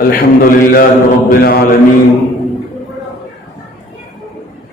الحمد لله رب العالمين،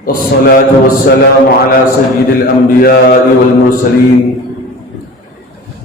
والصلاة والسلام على سيد الأنبياء والمرسلين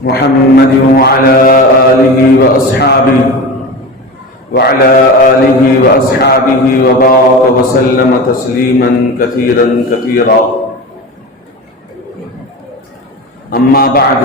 محمد وعلى آله وأصحابه وبارك وسلم تسليما كثيرا كثيرا. أما بعد،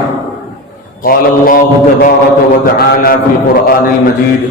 قال الله تبارك وتعالى في القرآن المجيد: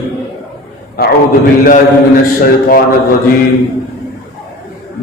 أعوذ بالله من الشيطان الرجيم،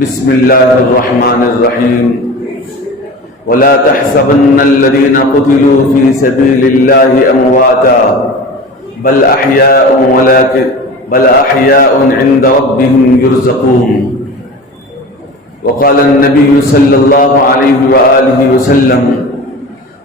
بسم الله الرحمن الرحيم. ولا تحسبن الذين قتلوا في سبيل الله أمواتا بل أحياء عند ربهم يرزقون. وقال النبي صلى الله عليه وآله وسلم: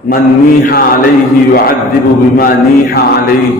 من نيح عليه يعذب بما نيح عليه،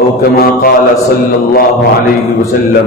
أو كما قال صلى الله عليه وسلم.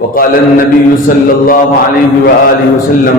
وقال النبي صلى الله عليه وآله وسلم: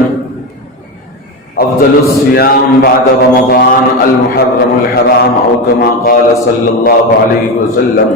أفضل الصيام بعد رمضان المحرم الحرام، أو كما قال صلى الله عليه وسلم.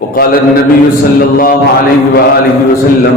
وقال النبي صلى الله عليه وآله وسلم: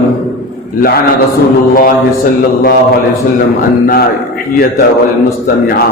لعن رسول الله صلی اللہ علیہ وسلم الناحیۃ والمستمعہ،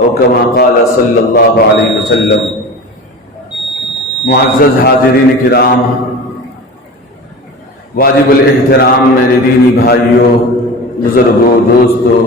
او کما قال صلی اللہ علیہ وسلم. معزز حاضرین کرام، واجب الاحترام میرے دینی بھائیوں، بزرگوں، دوستوں،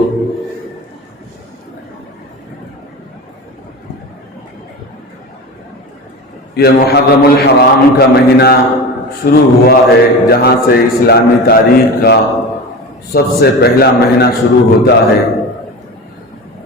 یہ محرم الحرام کا مہینہ شروع ہوا ہے، جہاں سے اسلامی تاریخ کا سب سے پہلا مہینہ شروع ہوتا ہے.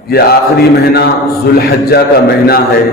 یہ آخری مہینہ ذو الحجہ کا مہینہ ہے،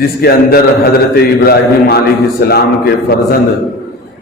جس کے اندر حضرت ابراہیم علیہ السلام کے فرزند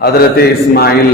حضرت اسماعیل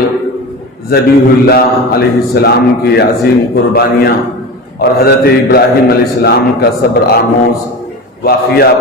ذبیح اللہ علیہ السلام کی عظیم قربانیاں اور حضرت ابراہیم علیہ السلام کا صبر آموز واقعہ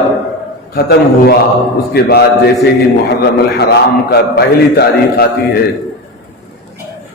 ختم ہوا. اس کے بعد جیسے ہی محرم الحرام کا پہلی تاریخ آتی ہے،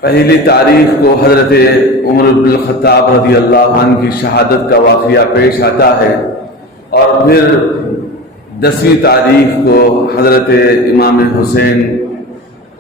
پہلی تاریخ کو حضرت عمر بن الخطاب رضی اللہ عنہ کی شہادت کا واقعہ پیش آتا ہے، اور پھر 10ویں تاریخ کو حضرت امام حسین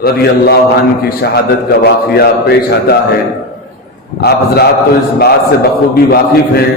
رضی اللہ عنہ کی شہادت کا واقعہ پیش آتا ہے. آپ حضرات تو اس بات سے بخوبی واقف ہیں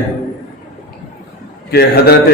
کہ حضرت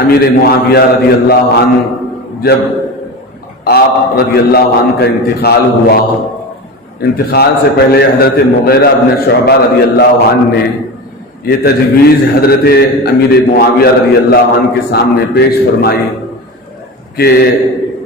امیر معاویہ رضی اللہ عنہ، جب آپ رضی اللہ عنہ کا انتقال ہوا، انتقال سے پہلے حضرت مغیرہ بن شعبہ رضی اللہ عنہ نے یہ تجویز حضرت امیر معاویہ رضی اللہ عنہ کے سامنے پیش فرمائی کہ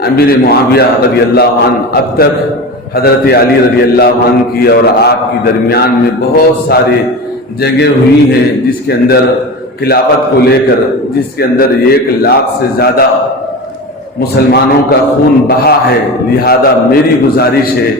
امیر معاویہ رضی اللہ عنہ، اب تک حضرت علی رضی اللہ عنہ کی اور آپ کی درمیان میں بہت ساری جنگیں ہوئی ہیں، جس کے اندر خلافت کو لے کر، جس کے اندر 1 لاکھ سے زیادہ مسلمانوں کا خون بہا ہے. لہذا میری گزارش ہے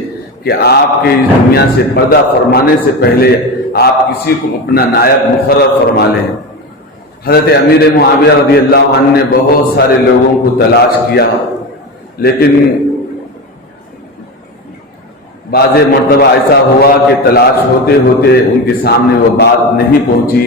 کہ آپ کے اس دنیا سے پردہ فرمانے سے پہلے آپ کسی کو اپنا نائب مقرر فرما لیں. حضرت امیر معاویہ رضی اللہ عنہ نے بہت سارے لوگوں کو تلاش کیا، لیکن بعض مرتبہ ایسا ہوا کہ تلاش ہوتے ہوتے ان کے سامنے وہ بات نہیں پہنچی.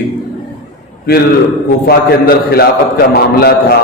پھر کوفہ کے اندر خلافت کا معاملہ تھا،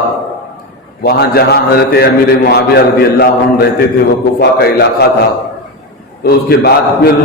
وہاں جہاں حضرت امیر معاویہ رضی اللہ عنہ رہتے تھے وہ کوفہ کا علاقہ تھا. تو اس کے بعد پھر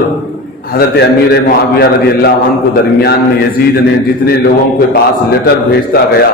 حضرت امیر معاویہ رضی اللہ عنہ کو درمیان میں یزید نے جتنے لوگوں کے پاس لیٹر بھیجتا گیا،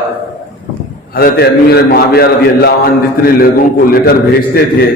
حضرت امیر معاویہ رضی اللہ عنہ جتنے لوگوں کو لیٹر بھیجتے تھے،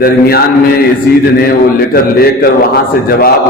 درمیان میں یزید نے وہ لیٹر لے کر وہاں سے جواب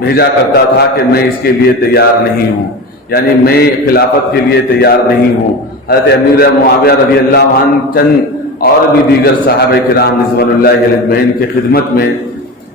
بھیجا کرتا تھا کہ میں اس کے لیے تیار نہیں ہوں، یعنی میں خلافت کے لیے تیار نہیں ہوں. حضرت امیر معاویہ رضی اللہ عنہ چند اور بھی دیگر صحابہ کرام رضوان اللہ علیہ اجمعین کی خدمت میں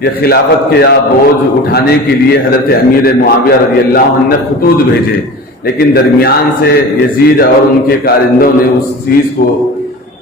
یہ خلافت کے بوجھ اٹھانے کے لیے حضرت امیر معاویہ رضی اللہ عنہ نے خطوط بھیجے، لیکن درمیان سے یزید اور ان کے کارندوں نے اس چیز کو،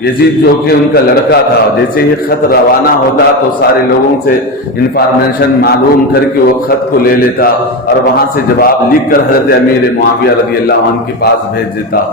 یزید جو کہ ان کا لڑکا تھا، جیسے ہی خط روانہ ہوتا تو سارے لوگوں سے انفارمیشن معلوم کر کے وہ خط کو لے لیتا اور وہاں سے جواب لکھ کر حضرت امیر معاویہ رضی اللہ عنہ کے پاس بھیج دیتا،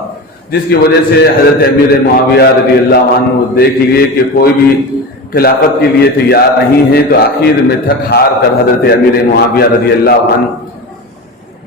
جس کی وجہ سے حضرت امیر معاویہ رضی اللہ عنہ دیکھ لیے کہ کوئی بھی خلافت کے لیے تیار نہیں ہے، تو آخر میں تھک ہار کر حضرت امیر معاویہ رضی اللہ عنہ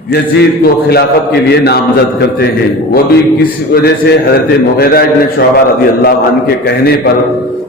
یزید کو خلافت کے لیے نامزد کرتے ہیں، وہ بھی کس وجہ سے؟ حضرت مغیرہ ابن شعبہ رضی اللہ عنہ کے کہنے پر،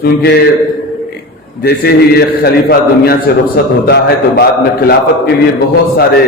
چونکہ جیسے ہی یہ خلیفہ دنیا سے رخصت ہوتا ہے تو بعد میں خلافت کے لیے بہت سارے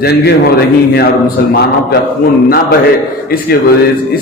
جنگیں ہو رہی ہیں اور مسلمانوں کا خون نہ بہے، اس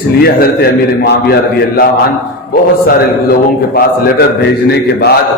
لیے حضرت امیر معاویہ رضی اللہ عنہ بہت سارے لوگوں کے پاس لیٹر بھیجنے کے بعد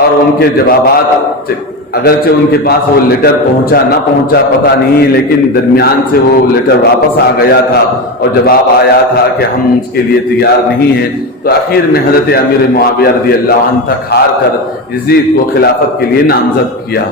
اور ان کے جوابات، اگرچہ ان کے پاس وہ لیٹر پہنچا نہ پہنچا پتہ نہیں، لیکن درمیان سے وہ لیٹر واپس آ گیا تھا اور جواب آیا تھا کہ ہم اس کے لیے تیار نہیں ہیں، تو آخر میں حضرت امیر معاویہ رضی اللہ عنہ تک ہار کر یزید کو خلافت کے لیے نامزد کیا۔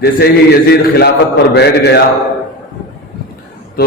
جیسے ہی یزید خلافت پر بیٹھ گیا تو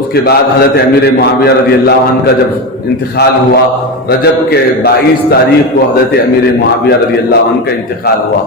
اس کے بعد حضرت امیر معاویہ رضی اللہ عنہ کا جب انتقال ہوا، رجب کے 22 تاریخ کو حضرت امیر معاویہ رضی اللہ عنہ کا انتقال ہوا۔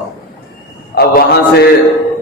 اب وہاں سے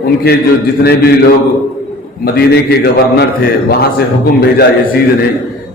ان کے جو جتنے بھی لوگ مدینے کے گورنر تھے، وہاں سے حکم بھیجا یزید نے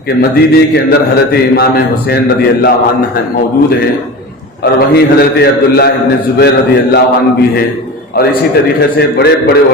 کہ مدینے کے اندر حضرت امام حسین رضی اللہ عنہ موجود ہیں، اور وہیں حضرت عبداللہ ابن زبیر رضی اللہ عنہ بھی ہے، اور اسی طریقے سے بڑے بڑے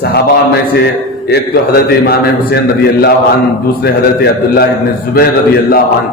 صحابہ میں سے ایک تو حضرت امام حسین رضی اللہ عنہ، دوسرے حضرت عبداللہ ابن زبیر رضی اللہ عنہ،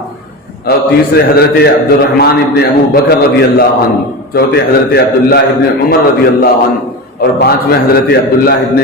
اور تیسرے حضرت عبد الرحمن ابن ابو بکر رضی اللہ عنہ، چوتھے حضرت عبداللہ ابن عمر رضی اللہ عنہ، اور پانچویں حضرت عبداللہ ابن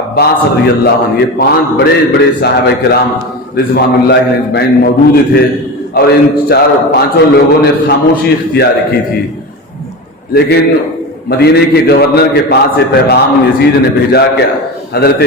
عباس رضی اللہ عنہ۔ یہ 5 بڑے بڑے صحابہ کرام رضوان اللہ اجمعین موجود تھے، اور ان 4-5 لوگوں نے خاموشی اختیار کی تھی، لیکن مدینے کے گورنر کے پاس سے پیغام یزید نے بھیجا کہ حضرت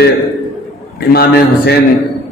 امام حسین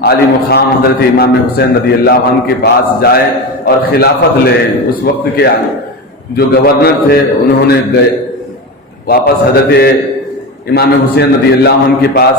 عالی مقام حضرت امام حسین رضی اللہ عنہ کے پاس جائے اور خلافت لے۔ اس وقت کے جو گورنر تھے انہوں نے واپس حضرت امام حسین رضی اللہ عنہ کے پاس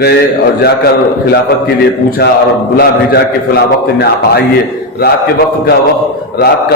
گئے اور جا کر خلافت کے لیے پوچھا اور بلا بھیجا کہ فلاں وقت میں آپ آئیے۔ رات کا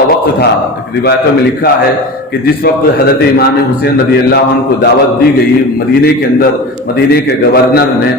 وقت تھا، روایتوں میں لکھا ہے کہ جس وقت حضرت امام حسین رضی اللہ عنہ کو دعوت دی گئی مدینے کے اندر مدینے کے گورنر نے،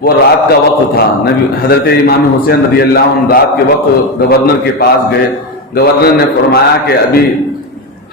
وہ رات کا وقت تھا۔ حضرت امام حسین رضی اللہ عنہ رات کے وقت گورنر کے پاس گئے۔ گورنر نے فرمایا کہ ابھی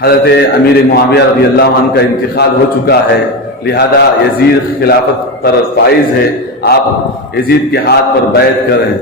حضرت امیر معاویہ رضی اللہ عنہ کا انتقال ہو چکا ہے، لہذا یزید خلافت پر فائز ہے، آپ یزید کے ہاتھ پر بیعت کریں۔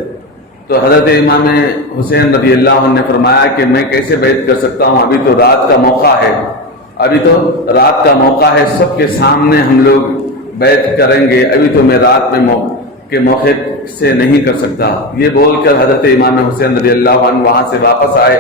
تو حضرت امام حسین رضی اللہ عنہ نے فرمایا کہ میں کیسے بیعت کر سکتا ہوں، ابھی تو رات کا موقع ہے، سب کے سامنے ہم لوگ بیعت کریں گے، ابھی تو میں رات میں کے موقع سے نہیں کر سکتا۔ یہ بول کر حضرت امام حسین رضی اللہ عنہ وہاں سے واپس آئے۔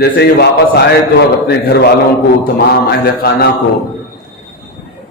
جیسے ہی واپس آئے تو اب اپنے گھر والوں کو، تمام اہل خانہ کو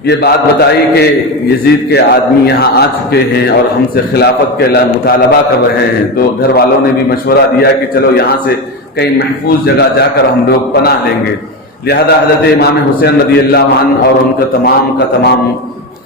یہ بات بتائی کہ یزید کے آدمی یہاں آ چکے ہیں اور ہم سے خلافت کے مطالبہ کر رہے ہیں۔ تو گھر والوں نے بھی مشورہ دیا کہ چلو یہاں سے کئی محفوظ جگہ جا کر ہم لوگ پناہ لیں گے۔ لہذا حضرت امام حسین رضی اللہ عنہ اور ان کا تمام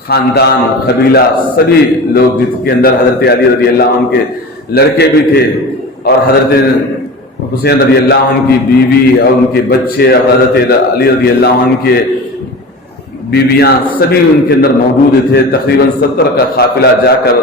خاندان، قبیلہ، سبھی لوگ جس کے اندر حضرت علی رضی اللہ عنہ کے لڑکے بھی تھے اور حضرت حسین رضی اللہ عنہ کی بیوی اور ان کے بچے اور حضرت علی رضی اللہ عنہ کے بیویاں، سبھی ان کے اندر موجود تھے۔ تقریباً 70 کا قافلہ جا کر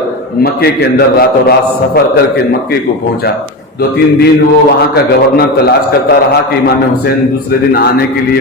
مکے کے اندر راتوں رات سفر کر کے مکے کو پہنچا۔ 2-3 دن وہ وہاں کا گورنر تلاش کرتا رہا کہ امام حسین دوسرے دن آنے کے لیے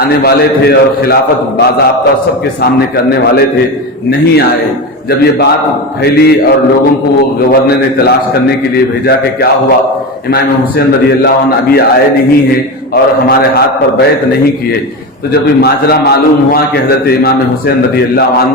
آنے والے تھے اور خلافت باضابطہ سب کے سامنے کرنے والے تھے، نہیں آئے۔ جب یہ بات پھیلی اور لوگوں کو وہ گورنر نے تلاش کرنے کے لیے بھیجا کہ کیا ہوا، امام حسین رضی اللہ عنہ ابھی آئے نہیں ہیں اور ہمارے ہاتھ پر بیعت نہیں کیے، تو جب یہ ماجرا معلوم ہوا کہ حضرت امام حسین رضی اللہ عنہ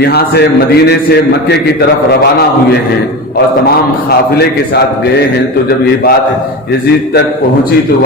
یہاں سے مدینے سے مکے کی طرف روانہ ہوئے ہیں اور تمام قافلے کے ساتھ گئے ہیں، تو جب یہ بات یزید تک پہنچی تو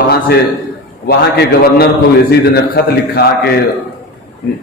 وہاں کے گورنر کو یزید نے خط لکھا کہ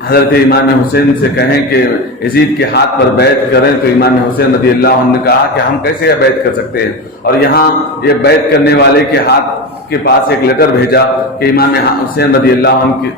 حضرت امام حسین سے کہیں کہ یزید کے ہاتھ پر بیعت کریں۔ تو امام حسین رضی اللہ عنہ نے کہا کہ ہم کیسے بیعت کر سکتے ہیں، اور یہاں یہ بیعت کرنے والے کے ہاتھ کے پاس ایک لیٹر بھیجا کہ امام حسین رضی اللہ عنہ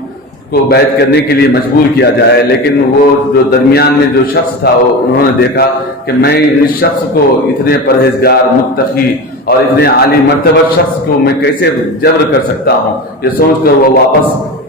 کو بیعت کرنے کے لیے مجبور کیا جائے، لیکن وہ جو درمیان میں جو شخص تھا انہوں نے دیکھا کہ میں اس شخص کو، اتنے پرہیزگار، متقی اور اتنے عالی مرتبہ شخص کو میں کیسے جبر کر سکتا ہوں، یہ سوچ کر وہ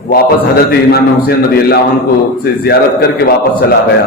واپس حضرت امام حسین رضی اللہ عنہ کو سے زیارت کر کے واپس چلا گیا۔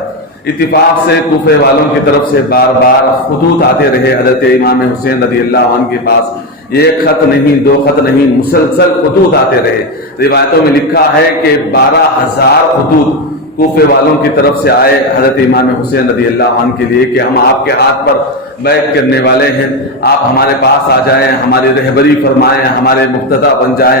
اتفاق سے کوفے والوں کی طرف سے بار بار خطوط آتے رہے حضرت امام حسین رضی اللہ عنہ کے پاس، ایک خط نہیں، 2 خط نہیں، مسلسل خطوط آتے رہے۔ روایتوں میں لکھا ہے کہ 12,000 خطوط کوفے والوں کی طرف سے آئے حضرت امام حسین رضی اللہ عنہ کے لیے کہ ہم آپ کے ہاتھ پر بیعت کرنے والے ہیں، آپ ہمارے پاس آ جائیں، ہماری رہبری فرمائیں، ہمارے مقتدی بن جائیں،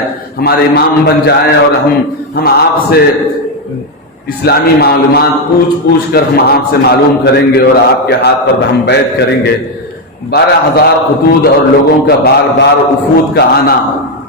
ہمارے امام بن جائیں، اور ہم آپ سے اسلامی معلومات پوچھ کر ہم آپ سے معلوم کریں گے اور آپ کے ہاتھ پر ہم بیعت کریں گے۔ 12,000 خطوط اور لوگوں کا بار بار وفود کا آنا،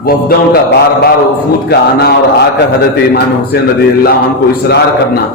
وفدوں کا بار بار وفود کا آنا اور آ کر حضرت امام حسین رضی اللہ عنہ کو اصرار کرنا۔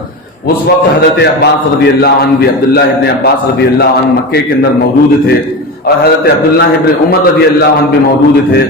اس وقت حضرت عباس رضی اللہ عنہ بھی، عبداللہ ابن عباس رضی اللہ عنہ مکے کے اندر موجود تھے، اور حضرت عبداللہ ابن عمر رضی اللہ عنہ بھی موجود تھے۔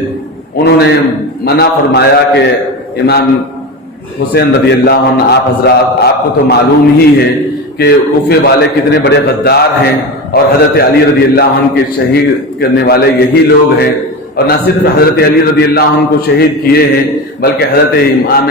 انہوں نے منع فرمایا کہ امام حسین رضی اللہ عنہ، آپ حضرات، آپ کو تو معلوم ہی ہے کہ کوفے والے کتنے بڑے غدار ہیں، اور حضرت علی رضی اللہ عنہ کے شہید کرنے والے یہی لوگ ہیں، اور نہ صرف حضرت علی رضی اللہ عنہ کو شہید کیے ہیں بلکہ حضرت امام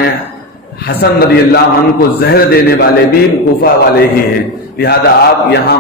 حسن رضی اللہ عنہ کو زہر دینے والے بھی کوفہ والے ہی ہیں، لہذا آپ یہاں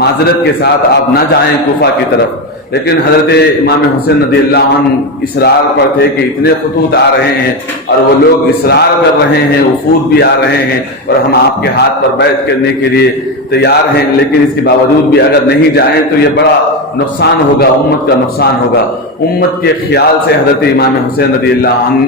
معذرت کے ساتھ آپ نہ جائیں کوفہ کی طرف۔ لیکن حضرت امام حسین رضی اللہ عنہ اصرار پر تھے کہ اتنے خطوط آ رہے ہیں اور وہ لوگ اصرار کر رہے ہیں، وفود بھی آ رہے ہیں، اور ہم آپ کے ہاتھ پر بیعت کرنے کے لیے تیار ہیں، لیکن اس کے باوجود بھی اگر نہیں جائیں تو یہ بڑا نقصان ہوگا، امت کا نقصان ہوگا۔ امت کے خیال سے حضرت امام حسین رضی اللہ عنہ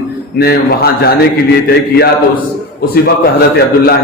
نے وہاں جانے کے لیے طے کیا، تو اسی وقت حضرت عبداللہ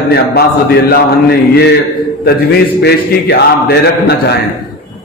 ابن عباس رضی اللہ عنہ نے یہ تجویز پیش کی کہ آپ ڈائریکٹ نہ جائیں،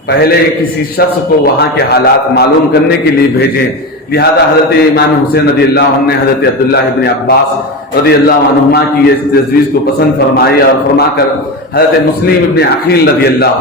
پہلے کسی شخص کو وہاں کے حالات معلوم کرنے کے لیے بھیجیں۔ لہذا حضرت امام حسین رضی اللہ عنہ نے حضرت عبداللہ ابن عباس رضی اللہ عنہما کی اس تجویز کو پسند فرمائی، اور فرما کر حضرت مسلم ابن عقیل رضی اللہ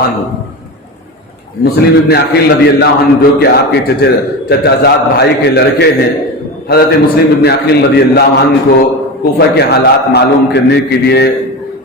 عنہ جو کہ آپ کے چچا زاد بھائی کے لڑکے ہیں، حضرت مسلم ابن عقیل رضی اللہ عنہ کو کوفہ کے حالات معلوم کرنے کے لیے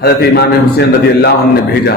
حضرت امام حسین رضی اللہ عنہ نے بھیجا۔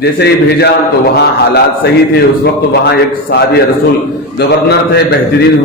جیسے ہی بھیجا تو وہاں حالات صحیح تھے، اس وقت وہاں ایک صحابی رسول گورنر تھے، بہترین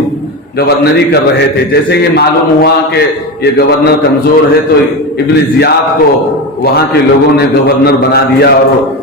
گورنری کر رہے تھے۔ جیسے یہ معلوم ہوا کہ یہ گورنر کمزور ہے تو ابن زیاد کو وہاں کے لوگوں نے گورنر بنا دیا، اور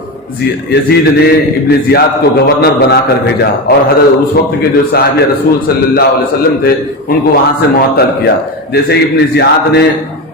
یزید نے ابن زیاد کو گورنر بنا کر بھیجا، اور حضرت اس وقت کے جو صحابی رسول صلی اللہ علیہ وسلم تھے ان کو وہاں سے معطل کیا۔ جیسے ہی ابن زیاد نے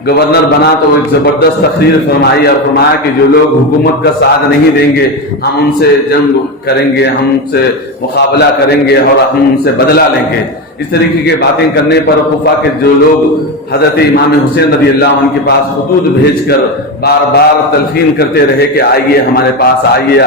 گورنر بنا تو ایک زبردست تقریر فرمائی اور فرمایا کہ جو لوگ حکومت کا ساتھ نہیں دیں گے ہم ان سے جنگ کریں گے، ہم ان سے مقابلہ کریں گے اور ہم ان سے بدلہ لیں گے۔ اس طریقے کی باتیں کرنے پر کوفہ کے جو لوگ حضرت امام حسین رضی اللہ عنہ کے پاس خطوط بھیج کر بار بار تلقین کرتے رہے کہ آئیے ہمارے پاس آئیے،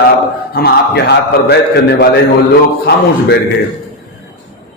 ہم آپ کے ہاتھ پر بیعت کرنے والے ہیں، وہ لوگ خاموش بیٹھ گئے۔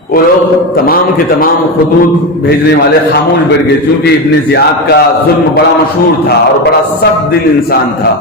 وہ لوگ تمام کے تمام خطوط بھیجنے والے خاموش بیٹھ گئے، چونکہ ابن زیاد کا ظلم بڑا مشہور تھا اور بڑا سخت دل انسان تھا۔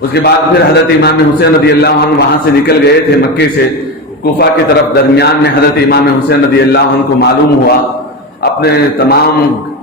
اس کے بعد پھر حضرت امام حسین رضی اللہ عنہ وہاں سے نکل گئے تھے مکے سے کوفہ کی طرف۔ درمیان میں حضرت امام حسین رضی اللہ عنہ کو معلوم ہوا، اپنے تمام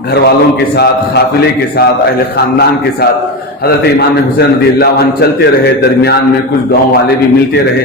گھر والوں کے ساتھ، قافلے کے ساتھ، اہل خاندان کے ساتھ حضرت امام حسین رضی اللہ عنہ چلتے رہے۔ درمیان میں کچھ گاؤں والے بھی ملتے رہے۔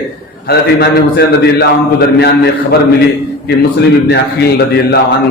حضرت امام حسین رضی اللہ عنہ کو درمیان میں خبر ملی کہ مسلم ابن عقیل رضی اللہ عنہ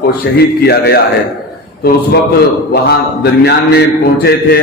کو شہید کیا گیا ہے، تو اس وقت وہاں درمیان میں پہنچے تھے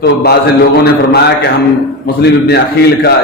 تو بعض لوگوں نے فرمایا کہ ہم مسلم ابن عقیل کا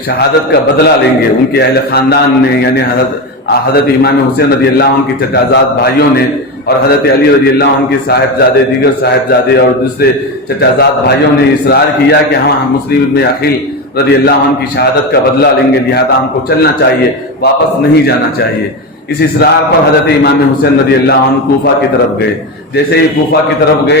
شہادت کا بدلہ لیں گے۔ ان کے اہل خاندان نے، یعنی حضرت امام حسین رضی اللہ عنہ کے چچازاد بھائیوں نے اور حضرت علی رضی اللہ عنہ کے صاحبزادے، دیگر صاحبزادے اور دوسرے چچازاد بھائیوں نے اصرار کیا کہ ہم مسلم ابن عقیل رضی اللہ عنہ کی شہادت کا بدلہ لیں گے، لہذا ہم کو چلنا چاہیے، واپس نہیں جانا چاہیے۔ اس اصرار پر حضرت امام حسین رضی اللہ عنہ کوفہ کی طرف گئے۔ جیسے ہی کوفہ کی طرف گئے،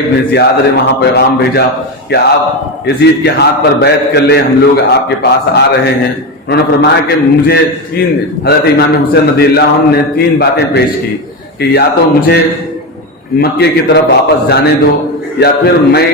ابن زیاد نے وہاں پیغام بھیجا کہ آپ یزید کے ہاتھ پر بیعت کر لیں، ہم لوگ آپ کے پاس آ رہے ہیں۔ انہوں نے فرمایا کہ مجھے حضرت امام حسین رضی اللہ عنہ نے 3 باتیں پیش کی کہ یا تو مجھے مکے کی طرف واپس جانے دو، یا پھر میں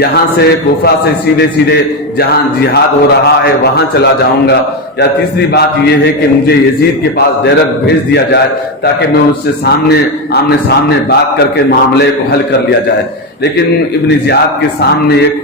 یہاں سے کوفہ سے سیدھے جہاں جہاد ہو رہا ہے وہاں چلا جاؤں گا، یا تیسری بات یہ ہے کہ مجھے یزید کے پاس ڈائریکٹ بھیج دیا جائے تاکہ میں اس سے آمنے سامنے بات کر کے معاملے کو حل کر لیا جائے۔ لیکن ابن زیاد کے سامنے ایک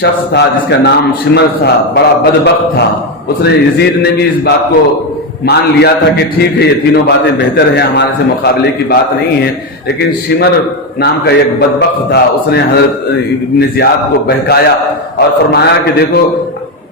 شخص تھا جس کا نام شمر تھا، بڑا بدبخت تھا۔ اس نے، یزید نے بھی اس بات کو مان لیا تھا کہ ٹھیک ہے یہ تینوں باتیں بہتر ہیں، ہمارے سے مقابلے کی بات نہیں ہے، لیکن شمر نام کا ایک بدبخت تھا، اس نے حضرت ابن زیاد کو بہکایا اور فرمایا کہ دیکھو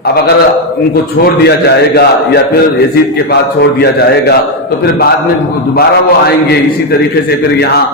اب اگر ان کو چھوڑ دیا جائے گا یا پھر یزید کے پاس چھوڑ دیا جائے گا تو پھر بعد میں دوبارہ وہ آئیں گے اسی طریقے سے، پھر یہاں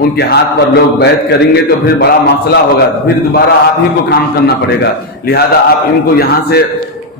ان کے ہاتھ پر لوگ بیعت کریں گے تو پھر بڑا مسئلہ ہوگا، پھر دوبارہ آپ ہی کو کام کرنا پڑے گا، لہذا آپ ان کو یہاں سے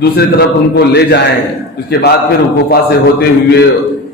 دوسری طرف ان کو لے جائیں۔ اس کے بعد پھر کوفہ سے ہوتے ہوئے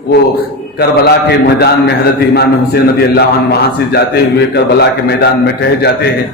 وہ کربلا کے میدان میں حضرت امام حسین رضی اللہ عنہ وہاں سے جاتے ہوئے کربلا کے میدان میں ٹھہر جاتے ہیں۔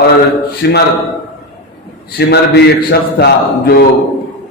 اور شمر بھی ایک شخص تھا جو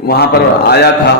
وہاں پر آیا تھا،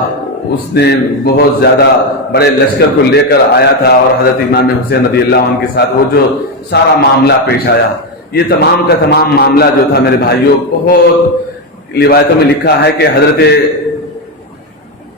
اس نے بہت زیادہ بڑے لشکر کو لے کر آیا تھا اور حضرت امام حسین رضی اللہ عنہ کے ساتھ وہ جو سارا معاملہ پیش آیا، یہ تمام کا تمام معاملہ جو تھا میرے بھائیوں، بہت روایتوں میں لکھا ہے کہ حضرت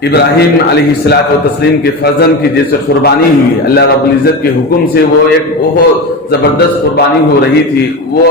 ابراہیم علیہ الصلوۃ والتسلیم کے فرزند کی جیسے قربانی ہوئی اللہ رب العزت کے حکم سے، وہ ایک بہت زبردست قربانی ہو رہی تھی، وہ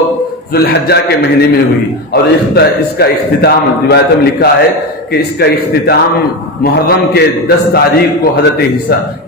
ذوالحجہ کے مہینے میں ہوئی، اور اس کا اختتام روایتوں میں لکھا ہے کہ اس کا اختتام محرم کے 10 تاریخ کو حضرت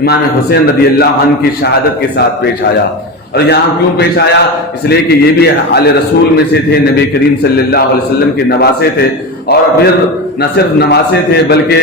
امام حسین رضی اللہ عنہ کی شہادت کے ساتھ پیش آیا۔ اور یہاں کیوں پیش آیا؟ اس لیے کہ یہ بھی آل رسول میں سے تھے، نبی کریم صلی اللہ علیہ وسلم کے نواسے تھے، اور پھر نہ صرف نواسے تھے بلکہ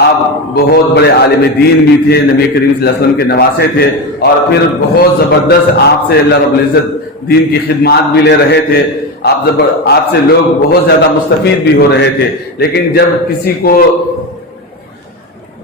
آپ بہت بڑے عالم دین بھی تھے، نبی کریم صلی اللہ علیہ وسلم کے نواسے تھے، اور پھر بہت زبردست آپ سے اللہ رب العزت دین کی خدمات بھی لے رہے تھے، آپ سے لوگ بہت زیادہ مستفید بھی ہو رہے تھے۔ لیکن جب کسی کو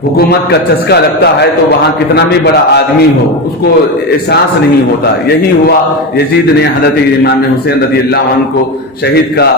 حکومت کا چسکا لگتا ہے تو وہاں کتنا بھی بڑا آدمی ہو اس کو احساس نہیں ہوتا۔ یہی ہوا، یزید نے حضرت امام حسین رضی اللہ عنہ کو شہید کا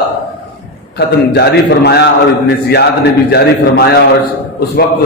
ختم جاری فرمایا، اور ابن زیاد نے بھی جاری فرمایا، اور اس وقت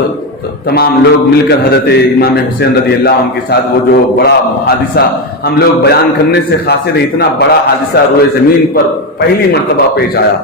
تمام لوگ مل کر حضرت امام حسین رضی اللہ عنہ کے ساتھ وہ جو بڑا حادثہ ہم لوگ بیان کرنے سے قاصر ہیں، اتنا بڑا حادثہ روئے زمین پر پہلی مرتبہ پیش آیا۔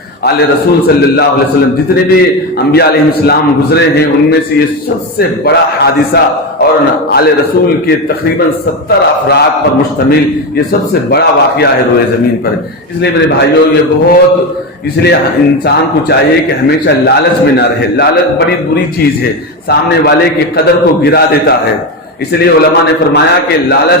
آل رسول صلی اللہ علیہ وسلم جتنے بھی انبیاء علیہ السلام گزرے ہیں ان میں سے یہ سب سے بڑا حادثہ، اور آل رسول کے تقریباً 70 افراد پر مشتمل یہ سب سے بڑا واقعہ ہے روئے زمین پر۔ اس لیے میرے بھائیوں یہ بہت، اس لیے انسان کو چاہیے کہ ہمیشہ لالچ میں نہ رہے۔ لالچ بڑی بری چیز ہے، سامنے والے کی قدر کو گرا دیتا ہے۔ اس لیے علماء نے فرمایا کہ لالچ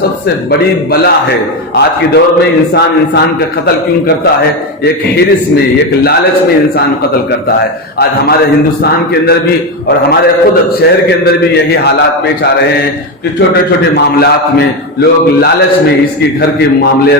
سب سے بڑی بلا ہے۔ آج کے دور میں انسان کا قتل کیوں کرتا ہے؟ ایک حرص میں، ایک لالچ میں انسان قتل کرتا ہے۔ آج ہمارے ہندوستان کے اندر بھی اور ہمارے خود شہر کے اندر بھی یہی حالات پیش آ رہے ہیں کہ چھوٹے چھوٹے معاملات میں لوگ لالچ میں، اس کے گھر کے معاملے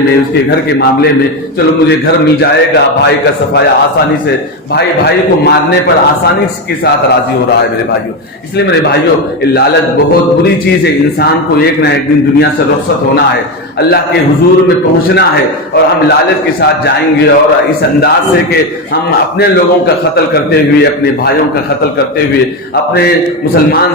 میں، اس کے گھر کے معاملے میں، چلو مجھے گھر مل جائے گا، بھائی کا صفایا آسانی سے، بھائی کو مارنے پر آسانی کے ساتھ راضی ہو رہا ہے میرے بھائیوں۔ اس لیے میرے بھائیوں لالچ بہت بری چیز ہے۔ انسان کو ایک نہ ایک دن دنیا سے رخصت ہونا ہے، اللہ کے حضور میں پہنچنا ہے، اور ہم لالچ کے ساتھ جائیں گے اور اس انداز سے کہ ہم اپنے لوگوں کا قتل کرتے ہوئے، اپنے بھائیوں کا قتل کرتے ہوئے، اپنے مسلمان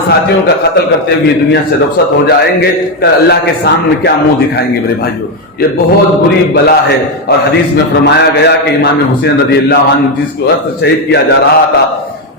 ساتھیوں کا قتل کرتے ہوئے دنیا سے رخصت ہو جائیں گے تو اللہ کے سامنے کیا منہ دکھائیں گے میرے بھائیوں؟ یہ بہت بری بلا ہے۔ اور حدیث میں فرمایا گیا کہ امام حسین رضی اللہ عنہ جس کو شہید کیا جا رہا تھا،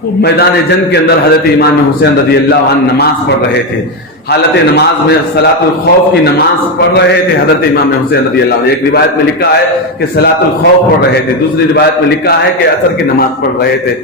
میدان جنگ کے اندر حضرت امام حسین رضی اللہ عنہ نماز پڑھ رہے تھے، حالت نماز میں صلاۃ الخوف کی نماز پڑھ رہے تھے حضرت امام حسین رضی اللہ عنہ۔ ایک روایت میں لکھا ہے کہ صلاۃ الخوف پڑھ رہے تھے، دوسری روایت میں لکھا ہے کہ عصر کی نماز پڑھ رہے تھے۔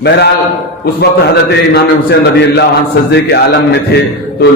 بہرحال اس وقت حضرت امام حسین رضی اللہ عنہ سجدے کے عالم میں تھے تو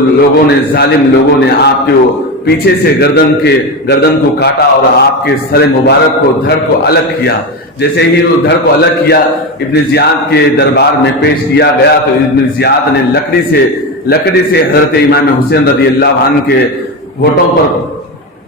ظالم لوگوں نے آپ کو پیچھے سے گردن کو کاٹا اور آپ کے سر مبارک کو، دھڑ کو الگ کیا۔ جیسے ہی وہ دھڑ کو الگ کیا، ابن زیاد کے دربار میں پیش کیا گیا تو ابن زیاد نے لکڑی سے حضرت امام حسین رضی اللہ عنہ کے ہونٹوں پر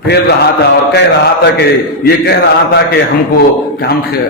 پھیر رہا تھا اور کہہ رہا تھا کہ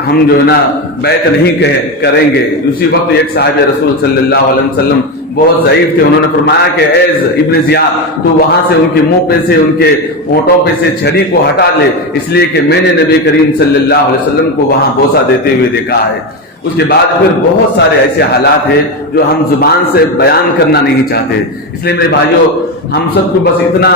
ہم جو ہے نا بیعت نہیں کریں گے۔ اسی وقت ایک صحابی رسول صلی اللہ علیہ وسلم بہت ضعیف تھے، انہوں نے فرمایا کہ اے ابن زیاد تو وہاں سے ان کے منہ پہ سے، ان کے ہونٹوں پہ سے چھڑی کو ہٹا لے، اس لیے کہ میں نے نبی کریم صلی اللہ علیہ وسلم کو وہاں بوسہ دیتے ہوئے دیکھا ہے۔ اس کے بعد پھر بہت سارے ایسے حالات ہیں جو ہم زبان سے بیان کرنا نہیں چاہتے۔ اس لیے میرے بھائیوں ہم سب کو بس اتنا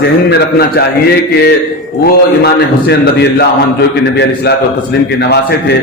ذہن میں رکھنا چاہیے کہ وہ امام حسین رضی اللہ عنہ جو کہ نبی علیہ الصلوۃ والتسلیم کے نواسے تھے،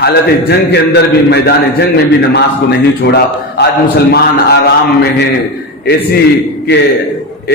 حالت جنگ کے اندر بھی، میدان جنگ میں بھی نماز کو نہیں چھوڑا۔ آج مسلمان آرام میں ہیں، اے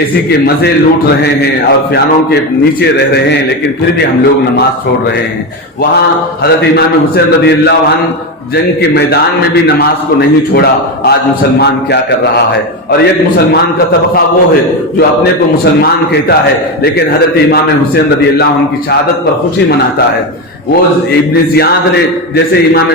سی کے مزے لوٹ رہے ہیں اور فیانوں کے نیچے رہ رہے ہیں، لیکن پھر بھی ہم لوگ نماز چھوڑ رہے ہیں۔ وہاں حضرت امام حسین رضی اللہ عنہ جنگ کے میدان میں بھی نماز کو نہیں چھوڑا۔ آج مسلمان کیا کر رہا ہے؟ اور ایک مسلمان کا طبقہ وہ ہے جو اپنے کو مسلمان کہتا ہے لیکن حضرت امام حسین رضی اللہ عنہ کی شہادت پر خوشی مناتا ہے۔ وہ ابن زیاد نے جیسے امام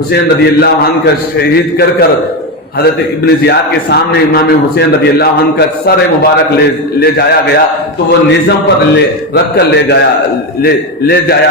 حسین رضی اللہ عنہ کا شہید کر کر حضرت ابن زیاد کے سامنے امام حسین رضی اللہ عنہ کا سر مبارک لے جایا گیا تو وہ نظم پر رکھ کر لے جایا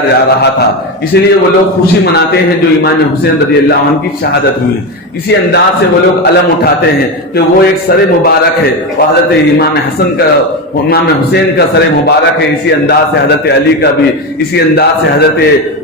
جا رہا تھا، اسی لیے وہ لوگ خوشی مناتے ہیں جو امام حسین رضی اللہ عنہ کی شہادت ہوئی۔ اسی انداز سے وہ لوگ علم اٹھاتے ہیں کہ وہ ایک سر مبارک ہے، اور حضرت امام حسین کا سر مبارک ہے، اسی انداز سے حضرت علی کا بھی، اسی انداز سے حضرت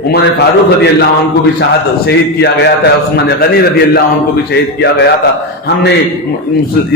عمر فاروق رضی اللہ عنہ کو بھی شہید کیا گیا تھا، عثمان غنی رضی اللہ عنہ کو بھی شہید کیا گیا تھا۔ ہم نے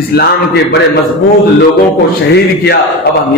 اسلام کے بڑے مضبوط لوگوں کو شہید کیا، اب ہم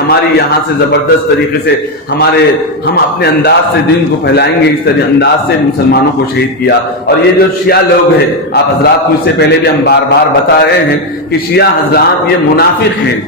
ہماری یہاں سے زبردست طریقے سے ہم اپنے انداز سے دین کو پھیلائیں گے، اس طرح انداز سے مسلمانوں کو شہید کیا۔ اور یہ جو شیعہ لوگ ہیں، آپ حضرات کو اس سے پہلے بھی ہم بار بار بتا رہے ہیں کہ شیعہ حضرات یہ منافق ہیں،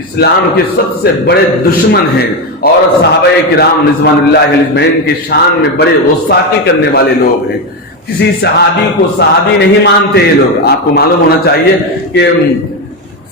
اسلام کے سب سے بڑے دشمن ہیں، اور صحابہ کرام رضوان اللہ اجمعین کے شان میں بڑے غستاخی کرنے والے لوگ ہیں۔ کسی صحابی کو صحابی نہیں مانتے یہ لوگ۔ آپ کو معلوم ہونا چاہیے کہ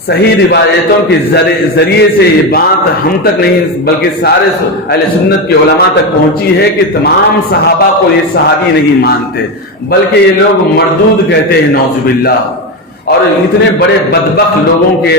صحیح روایتوں کے ذریعے سے یہ بات ہم تک نہیں بلکہ سارے اہل سنت کے علماء تک پہنچی ہے کہ تمام صحابہ کو یہ صحابی نہیں مانتے، بلکہ یہ لوگ مردود کہتے ہیں، نعوذ باللہ۔ اور اتنے بڑے بدبخت لوگوں کے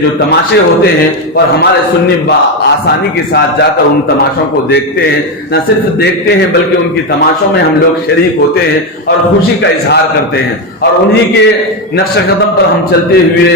جو تماشے ہوتے ہیں، اور ہمارے سنی آسانی کے ساتھ جا کر ان تماشوں کو دیکھتے ہیں، نہ صرف دیکھتے ہیں بلکہ ان کی تماشوں میں ہم لوگ شریک ہوتے ہیں اور خوشی کا اظہار کرتے ہیں، اور انہی کے نقش قدم پر ہم چلتے ہوئے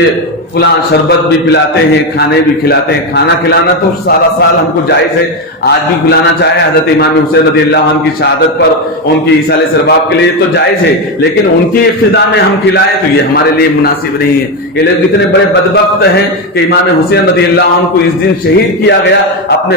فلاں شربت بھی پلاتے ہیں، کھانے بھی کھلاتے ہیں۔ کھانا کھلانا تو سارا سال ہم کو جائز ہے، آج بھی کھلانا چاہے حضرت امام حسین رضی اللہ عنہ کی شہادت پر ان کی ایصال ثواب کے لیے تو جائز ہے، لیکن ان کی اقتداء میں ہم کھلائیں تو یہ ہمارے لیے مناسب نہیں ہے۔ یہ لوگ اتنے بڑے بدبخت ہیں کہ امام حسین رضی اللہ عنہ کو اس دن شہید کیا گیا، اپنے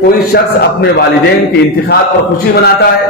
کوئی شخص اپنے والدین کے انتقال پر خوشی مناتا ہے؟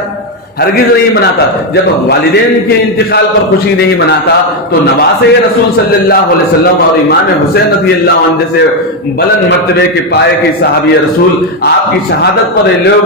ہرگز نہیں مناتا۔ جب والدین کے انتقال پر خوشی نہیں مناتا تو نواسے رسول صلی اللہ علیہ وسلم اور امام حسین رضی اللہ عنہ جیسے بلند مرتبے کے پائے کے صحابی رسول آپ کی شہادت پر لوگ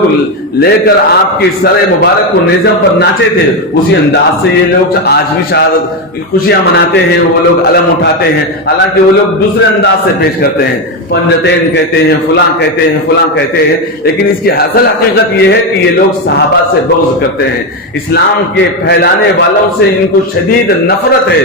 لے کر آپ کی سر مبارک کو نیزم پر ناچے تھے، اسی انداز سے یہ لوگ آج بھی شہادت خوشیاں مناتے ہیں، وہ لوگ علم اٹھاتے ہیں، حالانکہ وہ لوگ دوسرے انداز سے پیش کرتے ہیں، پنجتین کہتے ہیں، فلاں کہتے ہیں، فلاں کہتے ہیں، لیکن اس کی اصل حقیقت یہ ہے کہ یہ لوگ صحابہ سے بغض کرتے ہیں، اسلام کے پھیلانے والوں سے ان کو شدید نفرت ہے،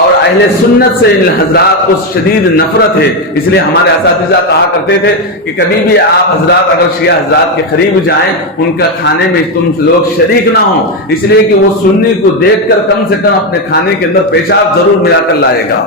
اور اہل سنت سے ان حضرات کو شدید نفرت ہے۔ اس لیے ہمارے اساتذہ کہا کرتے تھے کہ کبھی بھی آپ حضرات اگر شیعہ حضرات کے قریب جائیں، ان کا کھانے میں تم لوگ شریک نہ ہوں، اس لیے کہ وہ سنی کو دیکھ کر کم سے کم اپنے کھانے کے اندر پیشاب ضرور ملا کر لائے گا۔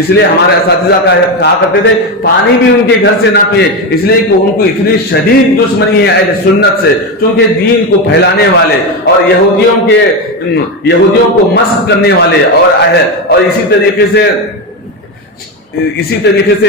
اس لیے ہمارے اساتذہ کہا کرتے تھے پانی بھی ان کے گھر سے نہ پیے، اس لیے کہ ان کو اتنی شدید دشمنی ہے اہل سنت سے، چونکہ دین کو پھیلانے والے اور یہودیوں کو مسخ کرنے والے اور اسی طریقے سے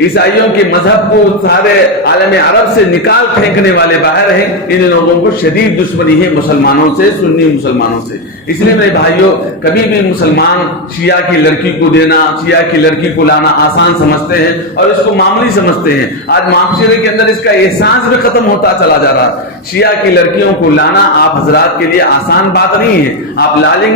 عیسائیوں کے مذہب کو سارے عالم عرب سے نکال پھینکنے والے باہر ہیں، ان لوگوں کو شدید دشمنی ہے مسلمانوں سے، سنی مسلمانوں سے۔ اس لیے میرے بھائیوں، کبھی بھی مسلمان شیعہ کی لڑکی کو دینا، شیعہ کی لڑکی کو لانا آسان سمجھتے ہیں اور اس کو معمولی سمجھتے ہیں۔ آج معاشرے کے اندر اس کا احساس بھی ختم ہوتا چلا جا رہا ہے۔ شیعہ کی لڑکیوں کو لانا آپ حضرات کے لیے آسان بات نہیں ہے، آپ لا لیں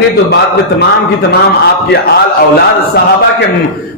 گے تو بعد میں تمام کی تمام آپ کے آل اولاد صحابہ کے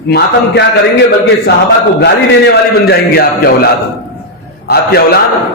ماتم کیا کریں گے، بلکہ صحابہ کو گالی دینے والی بن جائیں گے۔ آپ کے اولاد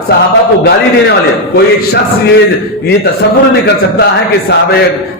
صحابہ کو گالی دینے والے، کوئی ایک شخص یہ تصور نہیں کر سکتا ہے کہ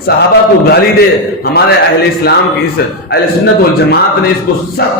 صحابہ کو گالی دے۔ ہمارے اہل اسلام کی اہل سنت والجماعت نے اس کو سخت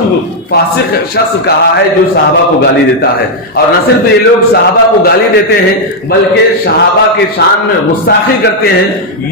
فاسق شخص کہا ہے جو صحابہ کو گالی دیتا ہے، اور نہ صرف یہ لوگ صحابہ کو گالی دیتے ہیں بلکہ صحابہ کے شان میں گستاخی کرتے ہیں،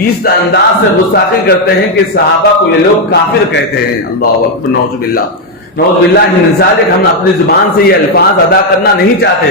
اس انداز سے گستاخی کرتے ہیں کہ صحابہ کو یہ لوگ کافر کہتے ہیں۔ اللہ اکبر، نعوذ باللہ نعوذ باللہ من ذالک۔ ہم اپنی زبان سے یہ الفاظ ادا کرنا نہیں چاہتے،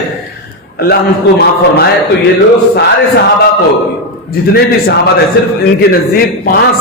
اللہ ہم کو معاف فرمائے۔ تو یہ لوگ سارے صحابہ کو، جتنے بھی صحابہ تھے، صرف ان کے نزدیک 5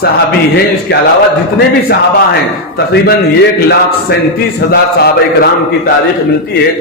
صحابی ہیں، اس کے علاوہ جتنے بھی صحابہ ہیں تقریباً 1,37,000 صحابہ کرام کی تاریخ ملتی ہے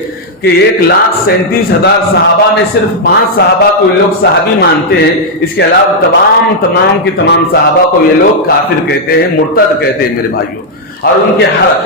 کہ 1,37,000 صحابہ میں صرف 5 صحابہ کو یہ لوگ صحابی مانتے ہیں، اس کے علاوہ تمام کے تمام صحابہ کو یہ لوگ کافر کہتے ہیں، مرتد کہتے ہیں میرے بھائیوں۔ اور ان کے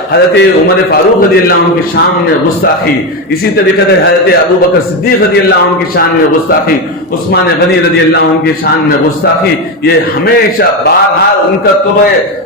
حضرت عمر فاروق رضی اللہ عنہ کی شان میں گستاخی، اسی طریقے سے حضرت ابو بکر صدیق رضی اللہ عنہ کی شان میں گستاخی، عثمان غنی رضی اللہ عنہ کی شان میں گستاخی، یہ ہمیشہ بہرحال ان کا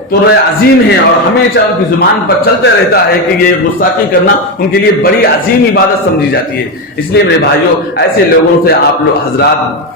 طرح عظیم ہے اور ہمیشہ ان کی زبان پر چلتے رہتا ہے کہ یہ گستاخی کرنا ان کے لیے بڑی عظیم عبادت سمجھی جاتی ہے۔ اس لیے میرے بھائیوں، ایسے لوگوں سے آپ لوگ حضرات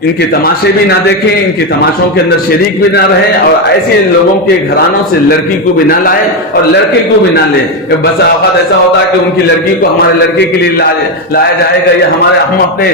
ان کے تماشے بھی نہ دیکھیں، ان کے تماشوں کے اندر شریک بھی نہ رہیں، اور ایسے لوگوں کے گھرانوں سے لڑکی کو بھی نہ لائیں اور لڑکے کو بھی نہ لیں۔ بس اوقات ایسا ہوتا ہے کہ ان کی لڑکی کو ہمارے لڑکے کے لیے لایا جائے گا، یا ہم اپنے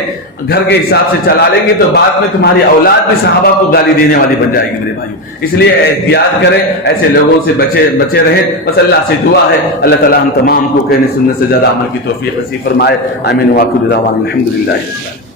گھر کے حساب سے چلا لیں گے، تو بعد میں تمہاری اولاد بھی صحابہ کو گالی دینے والی بن جائے گی میرے بھائیوں۔ اس لیے احتیاط کریں، ایسے لوگوں سے بچے رہیں۔ بس اللہ سے دعا ہے اللہ تعالیٰ ہم تمام کو کہنے سننے سے زیادہ عمل کی توفیق نصیب فرمائے۔ آمین۔ واخر دعوانا الحمدللہ۔